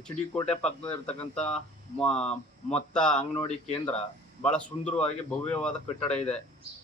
H D ಕೋಟೆ ಪಕ್ಕದಲ್ಲಿರ್ತಕ್ಕಂಥ ಮೊತ್ತ ಅಂಗನವಾಡಿ ಕೇಂದ್ರ ಭಾಳ ಸುಂದರವಾಗಿ ಭವ್ಯವಾದ ಕಟ್ಟಡ ಇದೆ.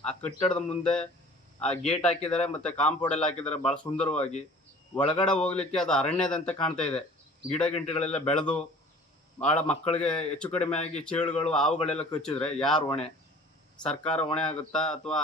ಆ ಕಟ್ಟಡದ ಮುಂದೆ ಆ ಗೇಟ್ ಹಾಕಿದ್ದಾರೆ ಮತ್ತು ಕಾಂಪೌಂಡ್ ಎಲ್ಲ ಹಾಕಿದ್ದಾರೆ ಭಾಳ ಸುಂದರವಾಗಿ. ಒಳಗಡೆ ಹೋಗ್ಲಿಕ್ಕೆ ಅದು ಅರಣ್ಯದಂತೆ ಕಾಣ್ತಾ ಇದೆ. ಗಿಡ ಗಂಟೆಗಳೆಲ್ಲ ಬೆಳೆದು ಭಾಳ ಮಕ್ಕಳಿಗೆ ಹೆಚ್ಚು ಕಡಿಮೆ ಆಗಿ ಚೇಳುಗಳು ಹಾವುಗಳೆಲ್ಲ ಕಚ್ಚಿದ್ರೆ ಯಾರು ಹೊಣೆ? ಸರ್ಕಾರ ಹೊಣೆ ಆಗುತ್ತಾ ಅಥವಾ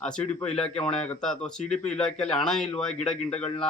CDP ಇಲಾಖೆ ಹೊಣೆ ಆಗುತ್ತಾ? ಅಥವಾ CDP ಇಲಾಖೆಯಲ್ಲಿ ಹಣ ಇಲ್ವಾ ಗಿಡ ಗಿಂಡಗಳನ್ನ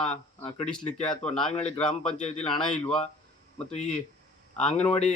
ಕಡಿಸ್ಲಿಕ್ಕೆ? ಅಥವಾ ನಾಗನಹಳ್ಳಿ ಗ್ರಾಮ ಪಂಚಾಯತಿಲಿ ಹಣ ಇಲ್ವಾ? ಮತ್ತು ಈ ಅಂಗನವಾಡಿ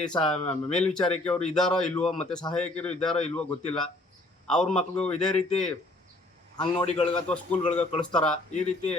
ಮೇಲ್ವಿಚಾರಕಿಯವರು ಇದ್ದಾರೋ ಇಲ್ವೋ, ಮತ್ತು ಸಹಾಯಕಿಯರು ಇದ್ದಾರೋ ಇಲ್ವೋ ಗೊತ್ತಿಲ್ಲ. ಅವ್ರ ಮಕ್ಕಳು ಇದೇ ರೀತಿ ಅಂಗನವಾಡಿಗಳಿಗೆ ಅಥವಾ ಸ್ಕೂಲ್ಗಳಿಗೆ ಕಳಿಸ್ತಾರ? ಈ ರೀತಿ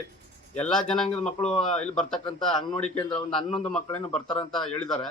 ಎಲ್ಲ ಜನಾಂಗದ ಮಕ್ಕಳು ಇಲ್ಲಿ ಬರ್ತಕ್ಕಂಥ ಅಂಗನವಾಡಿ ಕೇಂದ್ರ ಒಂದು 11 ಮಕ್ಕಳೇನು ಬರ್ತಾರಂತ ಹೇಳಿದ್ದಾರೆ.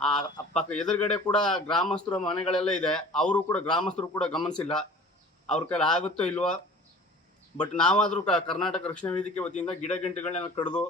ಆ ಪಕ್ಕ ಎದುರುಗಡೆ ಕೂಡ ಗ್ರಾಮಸ್ಥರ ಮನೆಗಳೆಲ್ಲ ಇದೆ. ಅವರು ಕೂಡ ಗ್ರಾಮಸ್ಥರು ಕೂಡ ಗಮನಿಸಿಲ್ಲ. ಅವ್ರ ಕೈಲಿ ಆಗುತ್ತೋ ಇಲ್ವೋ. ಬಟ್ ನಾವಾದರೂ ಕರ್ನಾಟಕ ರಕ್ಷಣಾ ವೇದಿಕೆ ವತಿಯಿಂದ ಗಿಡ ಗಂಟೆಗಳನ್ನ ಕಡಿದು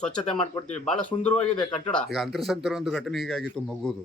ಸ್ವಚ್ಛತೆ ಮಾಡ್ಕೊಡ್ತೀವಿ. ಭಾಳ ಸುಂದರವಾಗಿದೆ ಕಟ್ಟಡ. ಈಗ ಅಂತರ್ಸಂತರ ಒಂದು ಘಟನೆ ಹೀಗಾಗಿತ್ತು, ಮಗುದು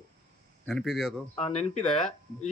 ನೆನಪಿದೆ? ಅದು ನೆನಪಿದೆ.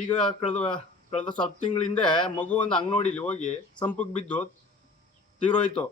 ಈಗ ಕಳೆದ ಸ್ವಲ್ಪ ತಿಂಗಳ ಹಿಂದೆ ಮಗು ಒಂದು ಅಂಗನವಾಡಿಲಿ ಹೋಗಿ ಸಂಪಕ್ಕೆ ಬಿದ್ದು ತೀರೋಯ್ತು.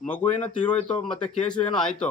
ಮಗು ಏನೋ ತೀರೋಯ್ತು, ಮತ್ತು ಕೇಸು ಏನೋ ಆಯಿತು.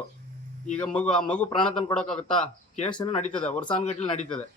ಈಗ ಮಗು ಪ್ರಾಣ ತಂದು ಕೊಡೋಕ್ಕಾಗುತ್ತಾ? ಕೇಸ್ ಏನೋ ನಡೀತದೆ, ವರ್ಷಾನುಗಟ್ಟಲೆ ನಡೀತದೆ.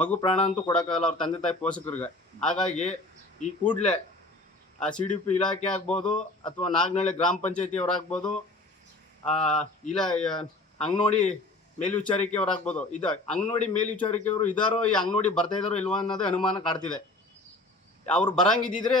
ಮಗು ಪ್ರಾಣ ಅಂತೂ ಕೊಡೋಕ್ಕಾಗಲ್ಲ ಅವ್ರ ತಂದೆ ತಾಯಿ ಪೋಷಕರಿಗೆ. ಹಾಗಾಗಿ ಈ ಕೂಡಲೇ CDP ಇಲಾಖೆ ಆಗ್ಬೋದು ಅಥವಾ ನಾಗನಹಳ್ಳಿ ಗ್ರಾಮ ಪಂಚಾಯತಿಯವರಾಗ್ಬೋದು, ಇಲ್ಲ ಅಂಗನವಾಡಿ ಮೇಲ್ವಿಚಾರಕಿಯವರಾಗ್ಬೋದು, ಅಂಗನವಾಡಿ ಮೇಲ್ವಿಚಾರಕಿಯವರು ಇದ್ದಾರೋ, ಈ ಅಂಗನವಾಡಿ ಬರ್ತಾ ಇದ್ದಾರೋ ಇಲ್ವೋ ಅನ್ನೋದೇ ಅನುಮಾನ ಕಾಡ್ತಿದೆ. ಅವ್ರು ಬರಂಗಿದ್ದಿದ್ರೆ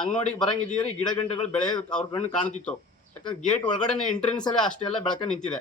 ಅಂಗನವಾಡಿಗೆ ಬರಂಗಿದ್ದಿದ್ರೆ ಗಿಡ ಗಂಟೆಗಳು ಅವ್ರ ಕಣ್ಣು ಕಾಣ್ತಿತ್ತು. ಯಾಕಂದ್ರೆ ಗೇಟ್ ಒಳಗಡೆ ಎಂಟ್ರೆನ್ಸಲ್ಲೇ ಅಷ್ಟೆಲ್ಲ ಬೆಳಕ ನಿಂತಿದೆ.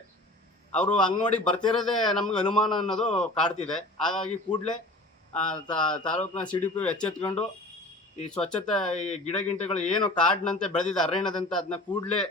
ಅವರು ಅಂಗನವಾಡಿಗೆ ಬರ್ತಿರೋದೇ ನಮ್ಗೆ ಅನುಮಾನ ಅನ್ನೋದು ಕಾಡ್ತಿದೆ. ಹಾಗಾಗಿ ಕೂಡಲೇ ತಾಲೂಕಿನ CDP ಎಚ್ಚೆತ್ಕೊಂಡು ಈ ಸ್ವಚ್ಛತೆ, ಈ ಗಿಡ ಗಿಂಟೆಗಳು ಏನು ಕಾಡಿನಂತೆ ಬೆಳೆದಿದೆ ಅರಣ್ಯದಂತೆ, ಅದನ್ನ ಕೂಡಲೇ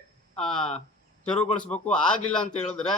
ತೆರವುಗೊಳಿಸ್ಬೇಕು. ಆಗಲಿಲ್ಲ ಅಂತ ಹೇಳಿದ್ರೆ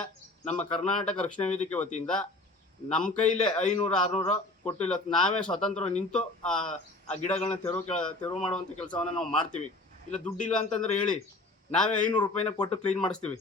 ನಮ್ಮ ಕರ್ನಾಟಕ ರಕ್ಷಣಾ ವೇದಿಕೆ ವತಿಯಿಂದ ನಮ್ಮ ಕೈಲೇ 500-600 ಕೊಟ್ಟಿಲ್ಲ, ನಾವೇ ಸ್ವತಂತ್ರ ನಿಂತು ಆ ಗಿಡಗಳನ್ನ ತೆರವು ಮಾಡುವಂಥ ಕೆಲಸವನ್ನು ನಾವು ಮಾಡ್ತೀವಿ. ಇಲ್ಲ ದುಡ್ಡಿಲ್ಲ ಅಂತಂದರೆ ಹೇಳಿ, ನಾವೇ 500 ರೂಪಾಯಿನ ಕೊಟ್ಟು ಕ್ಲೀನ್ ಮಾಡಿಸ್ತೀವಿ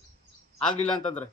ಆಗಲಿಲ್ಲ ಅಂತಂದರೆ.